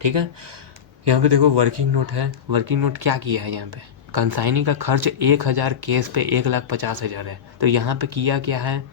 ठीक है, यहाँ पे देखो वर्किंग नोट है। वर्किंग नोट क्या किया है यहाँ पे, कंसाइनी का खर्च 1000 केस पे 1,50,000 है, तो यहाँ पे किया क्या है,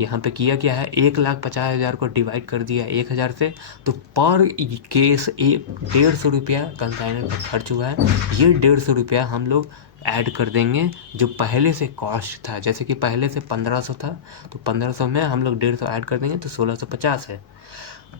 यहाँ पे किया क्या है 1,50,000 को डिवाइड कर दिया 1000 से, तो पर केस 150 रुपया कंसाइनर का खर्च हुआ है। ये 150 रुपया हम लोग ऐड कर देंगे जो पहले से कॉस्ट था, जैसे कि पहले से 1500 था तो 1500 में हम लोग 150 ऐड कर देंगे तो 1650 है।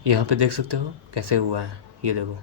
यहाँ पे देख सकते हो कैसे हुआ है, ये देखो।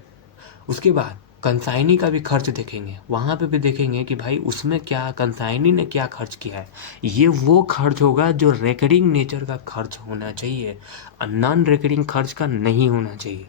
उसके बाद कंसाइनी का भी खर्च देखेंगे, वहाँ पे भी देखेंगे कि भाई उसमें क्या कंसाइनी ने क्या खर्च किया है। ये वो खर्च होगा जो रेकरिंग नेचर का खर्च होना चाहिए और नॉन रेकरिंग खर्च का नहीं होना चाहिए।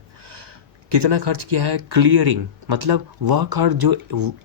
कितना खर्च किया है, क्लियरिंग मतलब वह खर्च जो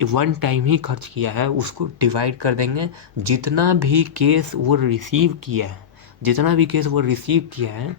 वन टाइम ही खर्च किया है उसको डिवाइड कर देंगे जितना भी केस वो रिसीव किया है, जितना भी केस वो रिसीव किया है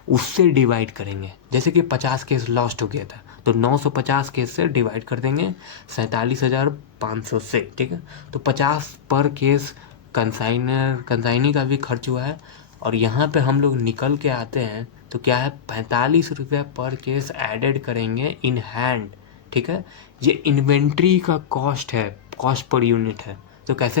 उससे डिवाइड करेंगे। जैसे कि 50 केस लॉस्ट हो गया था तो 950 केस से डिवाइड कर देंगे 47,500 से। ठीक है, तो 50 पर केस कंसाइनी का भी खर्च हुआ है। और यहाँ पे हम लोग निकल के आते हैं तो क्या है 45 रुपया पर केस एडेड करेंगे इन हैंड। ठीक है, ये इन्वेंट्री का कॉस्ट है, कॉस्ट पर यूनिट है। तो कैसे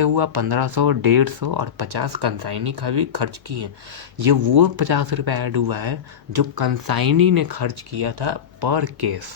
हुआ 1500, 150 और 50 कंसाइनी का भी खर्च किए। ये वो 50 रुपया ऐड हुआ है जो कंसाइनी ने खर्च किया था पर केस।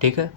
ठीक है,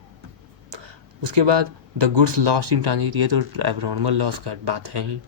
उसके बाद the goods lost in transit, ये तो एबनॉर्मल लॉस का बात है ही।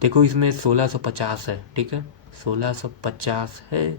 देखो इसमें 1650 है। ठीक है, 1650 है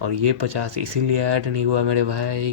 और ये 50 इसीलिए ऐड नहीं हुआ मेरे भाई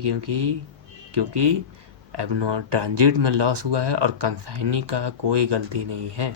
क्योंकि एबनॉर्मल ट्रांजिट में लॉस हुआ है और कंसाइनी का कोई गलती नहीं है।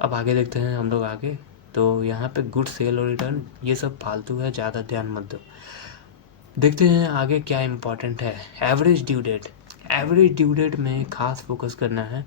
अब आगे देखते हैं हम लोग आगे। तो यहाँ पे गुड सेल और रिटर्न ये सब फालतू है, ज़्यादा ध्यान मत दो। देखते हैं आगे क्या इम्पोर्टेंट है, average due date. Average due date में खास फोकस करना है,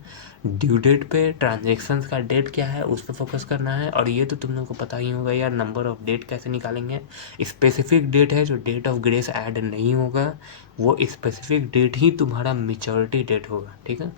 ड्यू डेट पे ट्रांजेक्शन्स का डेट क्या है उस पर फोकस करना है। और ये तो तुम लोग को पता ही होगा यार, नंबर ऑफ डेट कैसे निकालेंगे। स्पेसिफिक डेट है जो डेट ऑफ ग्रेस ऐड नहीं होगा, वो स्पेसिफिक डेट ही तुम्हारा मेच्योरिटी डेट होगा। ठीक है,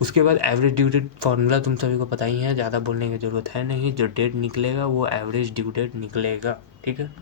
उसके बाद एवरेज ड्यू डेट फार्मूला तुम सभी को पता ही है, ज़्यादा बोलने की ज़रूरत है नहीं, जो डेट निकलेगा वो एवरेज ड्यू डेट निकलेगा। ठीक है,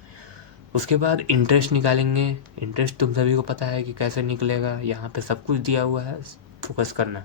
उसके बाद इंटरेस्ट निकालेंगे। इंटरेस्ट तुम सभी को पता है कि कैसे निकलेगा, यहाँ पे सब कुछ दिया हुआ है, फोकस करना।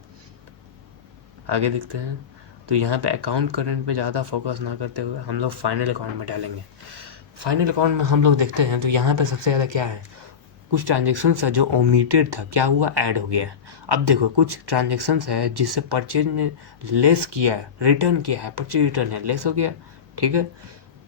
आगे देखते हैं तो यहाँ पे अकाउंट करंट पे ज़्यादा फोकस ना करते हुए हम लोग फाइनल अकाउंट में डालेंगे। फाइनल अकाउंट में हम लोग देखते हैं तो यहाँ पे सबसे ज़्यादा क्या है, कुछ ट्रांजेक्शन्स है जो ओमिटेड था, क्या हुआ ऐड हो गया है। अब देखो कुछ ट्रांजेक्शन्स है जिससे परचेज ने लेस किया है, रिटर्न किया है, परचेज रिटर्न है लेस हो गया। ठीक है,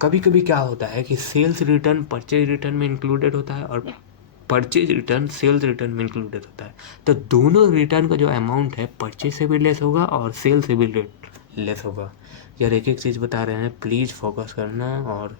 कभी कभी क्या होता है कि सेल्स रिटर्न परचेज रिटर्न में इंक्लूडेड होता है और परचेज रिटर्न सेल्स रिटर्न में इंक्लूडेड होता है। तो दोनों रिटर्न का जो अमाउंट है परचेज से भी लेस होगा और सेल से भी लेस होगा। यार एक एक चीज़ बता रहे हैं, प्लीज़ फोकस करना। और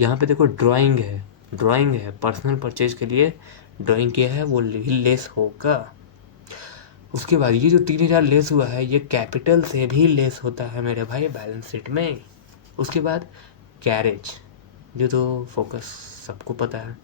यहाँ पे देखो ड्राइंग है, ड्राइंग है पर्सनल परचेज के लिए ड्राइंग किया है वो लेस होगा। उसके बाद ये जो 3000 लेस हुआ है ये कैपिटल से भी लेस होता है मेरे भाई बैलेंस शीट में। उसके बाद कैरेज, जो तो फोकस सबको पता है।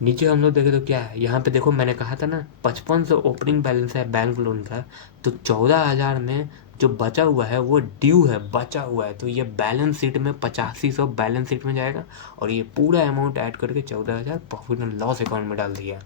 नीचे हम लोग देखें तो क्या है, यहाँ पे देखो मैंने कहा था ना 5500 ओपनिंग बैलेंस है बैंक लोन का, तो 14000 में जो बचा हुआ है वो ड्यू है, बचा हुआ है, तो ये बैलेंस शीट में 8500 बैलेंस शीट में जाएगा और ये पूरा अमाउंट ऐड करके 14000 प्रॉफिट एंड लॉस अकाउंट में डाल दिया।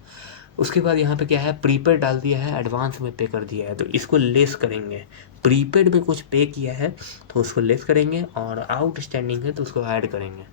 उसके बाद यहाँ पे क्या है, प्रीपेड डाल दिया है, एडवांस में पे कर दिया है, तो इसको लेस करेंगे। प्रीपेड में कुछ पे किया है तो उसको लेस करेंगे और आउटस्टैंडिंग है तो उसको ऐड करेंगे।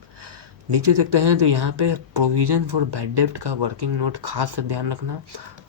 नीचे देखते हैं तो यहाँ पे प्रोविज़न फॉर बैड डेब्ट का वर्किंग नोट खास से ध्यान रखना।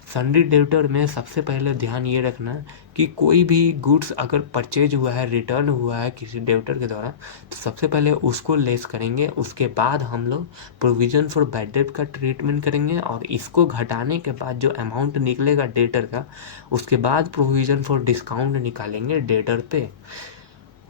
सन्डी डेब्टर में सबसे पहले ध्यान ये रखना कि कोई भी गुड्स अगर परचेज हुआ है, रिटर्न हुआ है किसी डेब्टर के द्वारा, तो सबसे पहले उसको लेस करेंगे, उसके बाद हम लोग प्रोविज़न फॉर बैड डेब्ट का ट्रीटमेंट करेंगे और इसको घटाने के बाद जो अमाउंट निकलेगा डेटर का, उसके बाद प्रोविज़न फॉर डिस्काउंट निकालेंगे डेटर पे।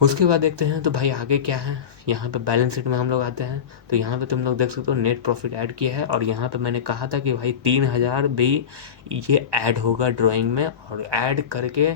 उसके बाद देखते हैं तो भाई आगे क्या है, यहाँ पे बैलेंस शीट में हम लोग आते हैं तो यहाँ पे तुम लोग देख सकते हो नेट प्रॉफिट ऐड किया है और यहाँ पे मैंने कहा था कि भाई 3000 भी ये ऐड होगा ड्राइंग में और ऐड करके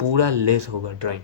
पूरा लेस होगा ड्राइंग।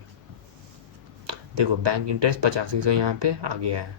देखो बैंक इंटरेस्ट 8500 यहाँ पे आ गया है।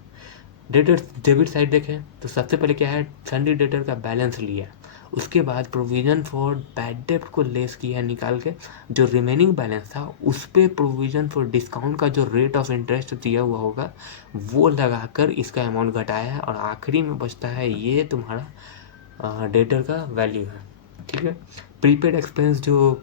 डेटर डेबिट साइड देखें तो सबसे पहले क्या है, सन्डी डेटर का बैलेंस लिया, उसके बाद प्रोविज़न फॉर बैड डेब्ट को लेस किया निकाल के, जो रिमेनिंग बैलेंस था उस पर प्रोविज़न फॉर डिस्काउंट का जो रेट ऑफ इंटरेस्ट दिया हुआ होगा वो लगाकर इसका अमाउंट घटाया है, और आखिरी में बचता है ये तुम्हारा डेटर का वैल्यू है। ठीक है, प्रीपेड एक्सपेंस जो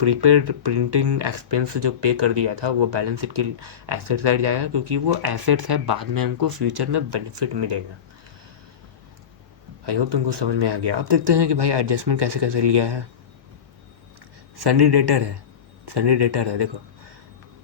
प्रीपेड प्रिंटिंग एक्सपेंस जो पे कर दिया था वो बैलेंस शीट के एसेट साइड जाएगा, क्योंकि वो एसेट्स है, बाद में हमको फ्यूचर में बेनिफिट मिलेगा। आई होप तुमको समझ में आ गया। अब देखते हैं कि भाई एडजस्टमेंट कैसे कैसे लिया है। सन्डी डेटर है, सन्डी डेटर है, देखो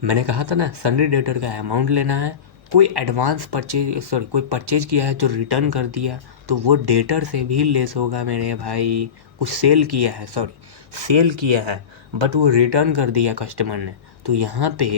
मैंने कहा था ना सन्डी डेटर का अमाउंट लेना है, कोई एडवांस परचेज सॉरी कोई परचेज किया है जो रिटर्न कर दिया तो वो डेटर से भी लेस होगा मेरे भाई। कुछ सेल किया है, सॉरी सेल किया है बट वो रिटर्न कर दिया कस्टमर ने, तो यहाँ पे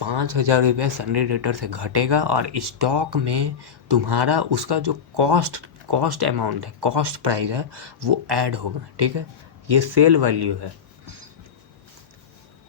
5,000 रुपये सन्डी डेटर से घटेगा, और स्टॉक में तुम्हारा उसका जो कॉस्ट अमाउंट है, कॉस्ट प्राइस है, वो ऐड होगा। ठीक है, ये सेल वैल्यू है,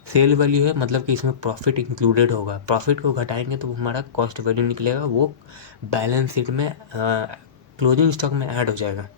सेल वैल्यू है, मतलब कि इसमें प्रॉफिट इंक्लूडेड होगा। प्रॉफिट को घटाएंगे तो हमारा कॉस्ट वैल्यू निकलेगा, वो बैलेंस शीट में क्लोजिंग स्टॉक में ऐड हो जाएगा।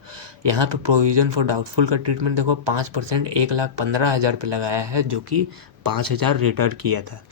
यहाँ पे प्रोविज़न फॉर डाउटफुल का ट्रीटमेंट देखो, 5% 1,15,000 पे लगाया है, जो कि 5,000 रिटर्न किया था।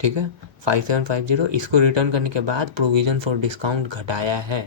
ठीक है, 5750 इसको रिटर्न करने के बाद प्रोविज़न फॉर डिस्काउंट घटाया है।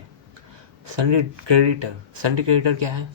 सन्डी क्रेडिटर, सन्डी क्रेडिटर क्या है,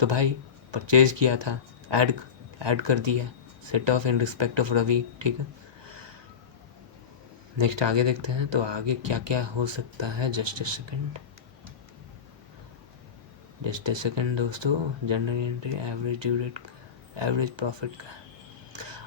तो भाई परचेज किया था, ऐड कर दिया, set off in respect of Ravi. ठीक है, नेक्स्ट आगे देखते हैं, तो आगे क्या क्या हो सकता है। जस्ट ए सेकेंड दोस्तों। General entry, average due date, average profit का,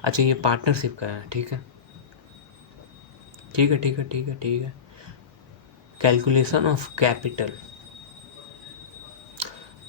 अच्छा ये पार्टनरशिप का है। ठीक है, ठीक है, ठीक है, ठीक है, ठीक है। कैलकुलेशन ऑफ कैपिटल,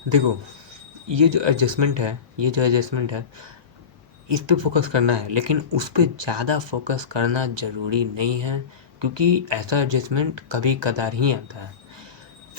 देखो ये जो एडजस्टमेंट है, ये जो एडजस्टमेंट है इस पे फोकस करना है, लेकिन उस पे ज़्यादा फोकस करना ज़रूरी नहीं है, क्योंकि ऐसा एडजस्टमेंट कभी कदार ही आता है।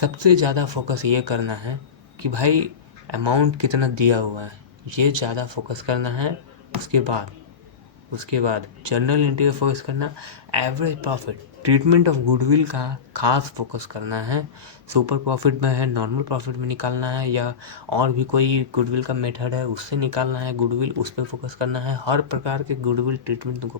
सबसे ज़्यादा फोकस ये करना है कि भाई अमाउंट कितना दिया हुआ है, ये ज़्यादा फोकस करना है। उसके बाद जर्नल एंट्री पे फोकस करना, average profit, treatment of goodwill का खास फोकस करना है। सुपर प्रॉफिट में है, नॉर्मल प्रॉफिट में निकालना है, या और भी कोई गुडविल का मेथड है उससे निकालना है गुडविल, उस पर फोकस करना है। हर प्रकार के गुडविल ट्रीटमेंट तुमको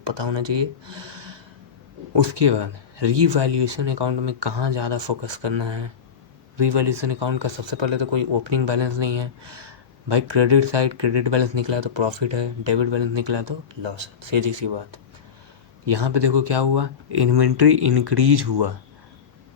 पता होना चाहिए। उसके बाद रीवैल्यूएशन अकाउंट में कहाँ ज़्यादा फोकस करना है। रीवैल्यूएशन अकाउंट का सबसे पहले तो कोई ओपनिंग बैलेंस नहीं है भाई, क्रेडिट साइड क्रेडिट बैलेंस निकला तो प्रॉफिट है, डेबिट बैलेंस निकला तो लॉस है, सीधी सी बात। यहाँ पे देखो क्या हुआ, इन्वेंट्री इंक्रीज हुआ,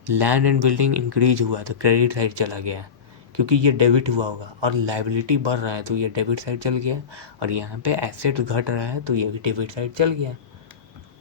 लैंड एंड बिल्डिंग इंक्रीज हुआ तो क्रेडिट साइड चला गया, क्योंकि ये डेबिट हुआ होगा, और लाइबिलिटी बढ़ रहा है तो ये डेबिट साइड चल गया, और यहाँ पे एसेट घट रहा है तो ये भी डेबिट साइड चल गया।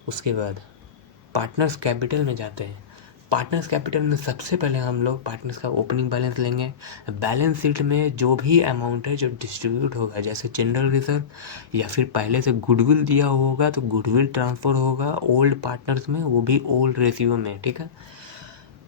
उसके बाद पार्टनर्स कैपिटल में जाते हैं। पार्टनर्स कैपिटल में सबसे पहले हम लोग पार्टनर्स का ओपनिंग बैलेंस लेंगे। बैलेंस शीट में जो भी अमाउंट है जो डिस्ट्रीब्यूट होगा, जैसे जनरल रिजर्व या फिर पहले से गुडविल दिया होगा तो गुडविल ट्रांसफ़र होगा ओल्ड पार्टनर्स में, वो भी ओल्ड रेशियो में। ठीक है,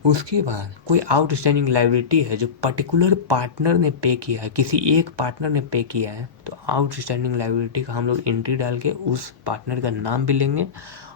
उसके बाद कोई आउटस्टैंडिंग लाइबिलिटी है जो पर्टिकुलर पार्टनर ने पे किया है, किसी एक पार्टनर ने पे किया है, तो आउटस्टैंडिंग लाइबिलिटी का हम लोग एंट्री डाल के उस पार्टनर का नाम भी लेंगे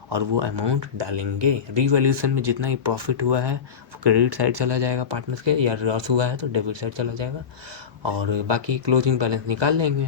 और वो अमाउंट डालेंगे। रीवैल्यूएशन में जितना ही प्रॉफिट हुआ है वो क्रेडिट साइड चला जाएगा पार्टनर्स के, या लॉस हुआ है तो डेबिट साइड चला जाएगा, और बाकी क्लोजिंग बैलेंस निकाल लेंगे।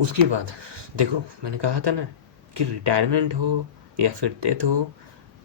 उसके बाद देखो मैंने कहा था ना कि रिटायरमेंट हो या फिर डेथ हो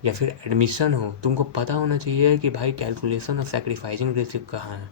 या फिर एडमिशन हो, तुमको पता होना चाहिए कि भाई कैलकुलेशन और सैक्रिफाइसिंग रेशियो कहाँ है।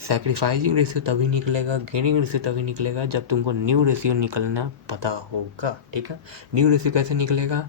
सैक्रिफाइसिंग रेशियो तभी निकलेगा, गेनिंग रेशियो तभी निकलेगा जब तुमको न्यू रेशियो निकलना पता होगा। ठीक है, न्यू रेशियो कैसे निकलेगा,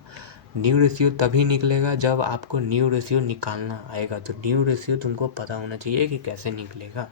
न्यू रेशियो तभी निकलेगा जब आपको न्यू रेशियो निकालना आएगा, तो न्यू रेशियो तुमको पता होना चाहिए कि कैसे निकलेगा।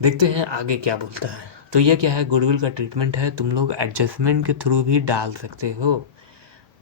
देखते हैं आगे क्या बोलता है। तो ये क्या है, गुडविल का ट्रीटमेंट है, तुम लोग एडजस्टमेंट के थ्रू भी डाल सकते हो।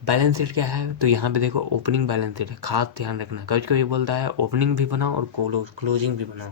बैलेंस शीट क्या है, तो यहाँ पे देखो ओपनिंग बैलेंस शीट है, खास ध्यान रखना, कभी कभी बोलता है ओपनिंग भी बनाओ और क्लोजिंग भी बनाओ।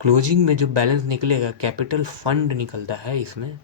क्लोजिंग में जो बैलेंस निकलेगा कैपिटल फंड निकलता है इसमें,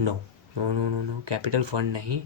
no no no no no, capital fund नहीं।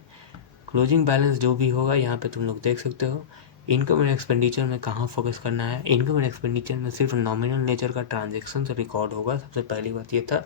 क्लोजिंग बैलेंस जो भी होगा यहाँ पे तुम लोग देख सकते हो, इनकम एंड एक्सपेंडिचर में कहाँ फोकस करना है? इनकम एंड एक्सपेंडिचर में सिर्फ नॉमिनल नेचर का ट्रांजेक्शन से रिकॉर्ड होगा, सबसे पहली बात ये था।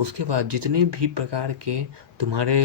उसके बाद जितने भी प्रकार के तुम्हारे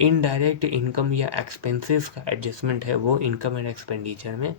इनडायरेक्ट इनकम या एक्सपेंसेस का एडजस्टमेंट है वो इनकम एंड एक्सपेंडिचर में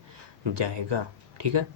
जाएगा, ठीक है।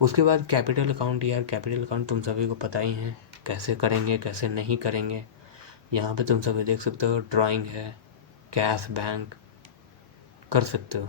उसके बाद कैपिटल अकाउंट, यार कैपिटल अकाउंट तुम सभी को पता ही है कैसे करेंगे कैसे नहीं करेंगे। यहाँ पे तुम सभी देख सकते हो ड्राइंग है, कैश बैंक कर सकते हो।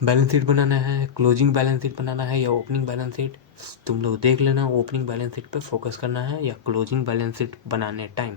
बैलेंस शीट बनाना है, क्लोजिंग बैलेंस शीट बनाना है या ओपनिंग बैलेंस शीट, तुम लोग देख लेना ओपनिंग बैलेंस शीट पे फोकस करना है या क्लोजिंग बैलेंस शीट बनाने टाइम।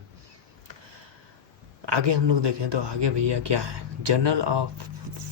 आगे हम लोग देखें तो आगे भैया क्या है, जर्नल ऑफ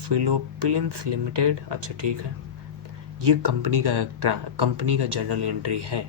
फिलिपींस लिमिटेड, अच्छा ठीक है, ये कंपनी का जर्नल एंट्री है।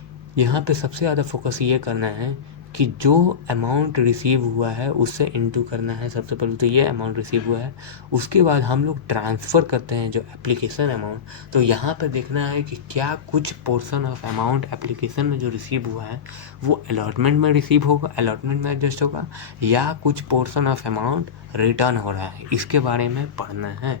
यहाँ पे सबसे ज़्यादा फोकस ये करना है कि जो अमाउंट रिसीव हुआ है उससे इनटू करना है। सबसे पहले तो ये अमाउंट रिसीव हुआ है, उसके बाद हम लोग ट्रांसफ़र करते हैं जो एप्लीकेशन अमाउंट, तो यहाँ पे देखना है कि क्या कुछ पोर्शन ऑफ अमाउंट एप्लीकेशन में जो रिसीव हुआ है वो अलॉटमेंट में रिसीव होगा, अलॉटमेंट में एडजस्ट होगा, या कुछ पोर्शन ऑफ अमाउंट रिटर्न हो रहा है, इसके बारे में पढ़ना है।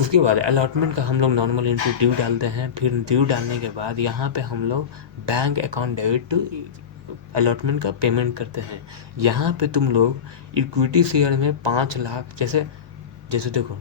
उसके बाद अलॉटमेंट का हम लोग नॉर्मल इनटू ड्यू डालते हैं, फिर ड्यू डालने के बाद यहाँ पे हम लोग bank account debit to allotment का पेमेंट करते हैं। यहाँ पे तुम लोग इक्विटी शेयर में 5 लाख, जैसे जैसे देखो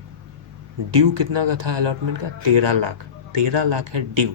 ड्यू कितना का था अलॉटमेंट का, 13 लाख, 13 लाख है ड्यू।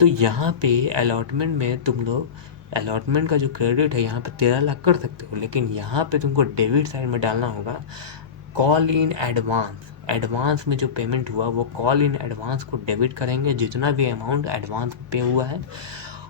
तो यहाँ पे अलॉटमेंट में तुम लोग अलॉटमेंट का जो क्रेडिट है यहाँ पे 13 लाख कर सकते हो, लेकिन यहाँ पे तुमको डेबिट साइड में डालना होगा कॉल इन एडवांस। एडवांस में जो पेमेंट हुआ वो कॉल इन एडवांस को डेबिट करेंगे, जितना भी अमाउंट एडवांस पे हुआ है।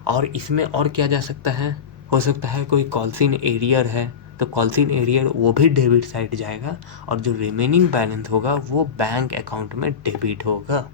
और इसमें और क्या जा सकता है, हो सकता है कोई कॉल्स इन एरियर है तो कॉल्स इन एरियर वो भी डेबिट साइड जाएगा, और जो रिमेनिंग बैलेंस होगा वो बैंक अकाउंट में डेबिट होगा।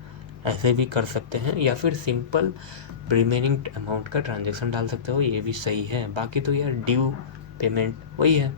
ऐसे भी कर सकते हैं, या फिर सिंपल रिमेनिंग अमाउंट का ट्रांजेक्शन डाल सकते हो, ये भी सही है। बाकी तो यार ड्यू पेमेंट वही है।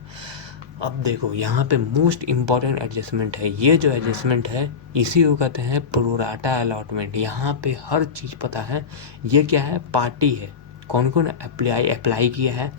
अब देखो यहाँ पे मोस्ट इम्पॉर्टेंट एडजस्टमेंट है, ये जो एडजस्टमेंट है इसी को कहते हैं प्रोराटा अलॉटमेंट। यहाँ पे हर चीज़ पता है, ये क्या है, पार्टी है, कौन कौन अप्लाई किया है,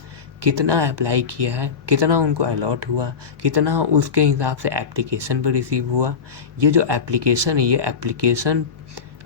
कितना अप्लाई किया है, कितना उनको अलॉट हुआ, कितना उसके हिसाब से एप्लीकेशन पे रिसीव हुआ। ये जो एप्लीकेशन है, ये एप्लीकेशन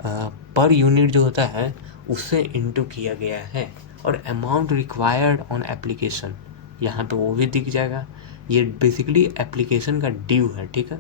पर यूनिट जो होता है उससे इनटू किया गया है, और अमाउंट रिक्वायर्ड ऑन एप्लीकेशन यहाँ पे वो भी दिख जाएगा। ये बेसिकली एप्लीकेशन का ड्यू है, ठीक है।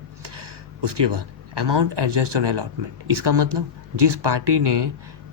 उसके बाद अमाउंट एडजस्ट ऑन अलॉटमेंट, इसका मतलब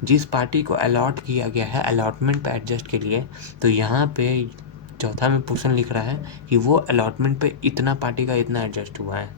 जिस पार्टी को अलॉट किया गया है अलॉटमेंट पे एडजस्ट के लिए, तो यहाँ पे चौथा में पोर्शन लिख रहा है कि वो अलॉटमेंट पे इतना पार्टी का इतना एडजस्ट हुआ है।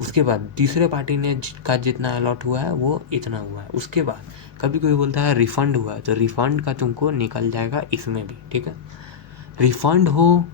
उसके बाद तीसरे पार्टी ने का जितना अलॉट हुआ है वो इतना हुआ है। उसके बाद कभी कोई बोलता है रिफ़ंड हुआ है, तो रिफ़ंड का तुमको निकल जाएगा इसमें भी, ठीक है। रिफ़ंड हो,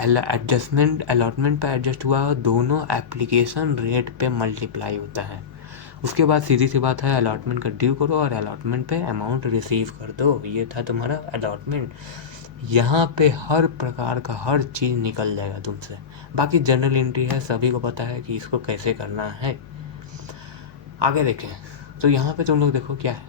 एडजस्टमेंट अलॉटमेंट पे एडजस्ट हुआ हो, दोनों एप्लीकेशन रेट पे मल्टीप्लाई होता है। उसके बाद सीधी सी बात है, अलॉटमेंट का ड्यू करो और अलॉटमेंट पे अमाउंट रिसीव कर दो। ये था तुम्हारा अलॉटमेंट। यहाँ पे हर प्रकार का हर चीज़ निकल जाएगा तुमसे। बाकी जनरल एंट्री है, सभी को पता है कि इसको कैसे करना है। आगे देखें तो यहाँ पे तुम लोग देखो क्या है,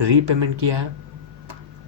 रीपेमेंट किया है,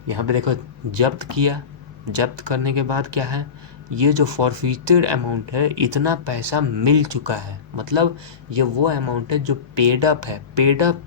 यहाँ पे देखो जब्त किया, जब्त करने के बाद क्या है, ये जो फॉरफीटेड अमाउंट है इतना पैसा मिल चुका है, मतलब ये वो अमाउंट है जो पेड अप है, पेड अप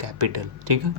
कैपिटल, ठीक है।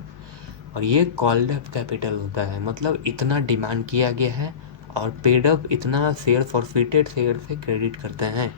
और ये कॉल्ड अप कैपिटल होता है, मतलब इतना डिमांड किया गया है और पेड अप इतना शेयर फॉरफीटेड शेयर से क्रेडिट करते हैं।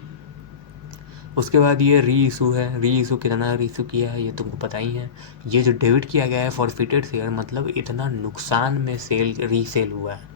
उसके बाद ये री इशू है, री इशू कितना री इशू किया है ये तुमको पता ही है। ये जो डेबिट किया गया है फॉरफिटेड शेयर, मतलब इतना नुकसान में सेल रीसेल हुआ है।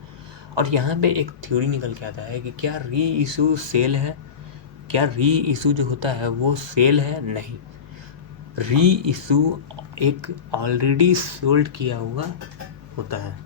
और यहाँ पे एक थ्योरी निकल के आता है कि क्या री इशू सेल है, क्या री इशू जो होता है वो सेल है, नहीं। री इशू एक ऑलरेडी सोल्ड किया हुआ होता है,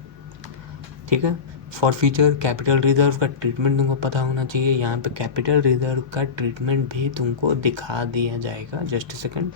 ठीक है। फॉर फ्यूचर कैपिटल रिजर्व का ट्रीटमेंट तुमको पता होना चाहिए, यहाँ पे कैपिटल रिजर्व का ट्रीटमेंट भी तुमको दिखा दिया जाएगा, जस्ट सेकंड।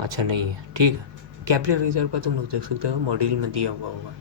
अच्छा नहीं है, ठीक है। कैपिटल रिजर्व का तुम लोग देख सकते हो, मॉड्यूल में दिया हुआ होगा।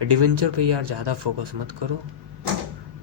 डिवेंचर पे यार ज़्यादा फोकस मत करो,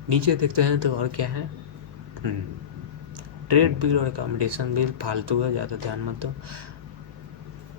नीचे देखते हैं तो और क्या है, ट्रेड बिल और अकोमोडेशन बिल फालतू है, ज़्यादा ध्यान मत दो,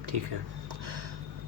ठीक है।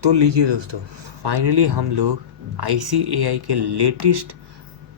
तो लीजिए दोस्तों, फाइनली हम लोग ICAI के लेटेस्ट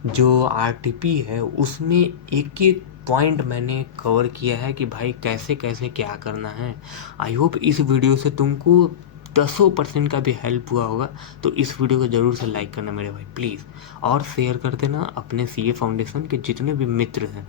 जो RTP है उसमें एक एक पॉइंट मैंने कवर किया है कि भाई कैसे कैसे क्या करना है। आई होप इस वीडियो से तुमको 10% का भी हेल्प हुआ होगा। तो इस वीडियो को ज़रूर से लाइक करना मेरे भाई प्लीज़, और शेयर कर देना अपने सीए फाउंडेशन के जितने भी मित्र हैं,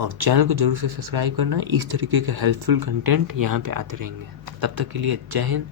और चैनल को ज़रूर से सब्सक्राइब करना। इस तरीके के हेल्पफुल कंटेंट यहाँ पे आते रहेंगे। तब तक के लिए जय हिंद।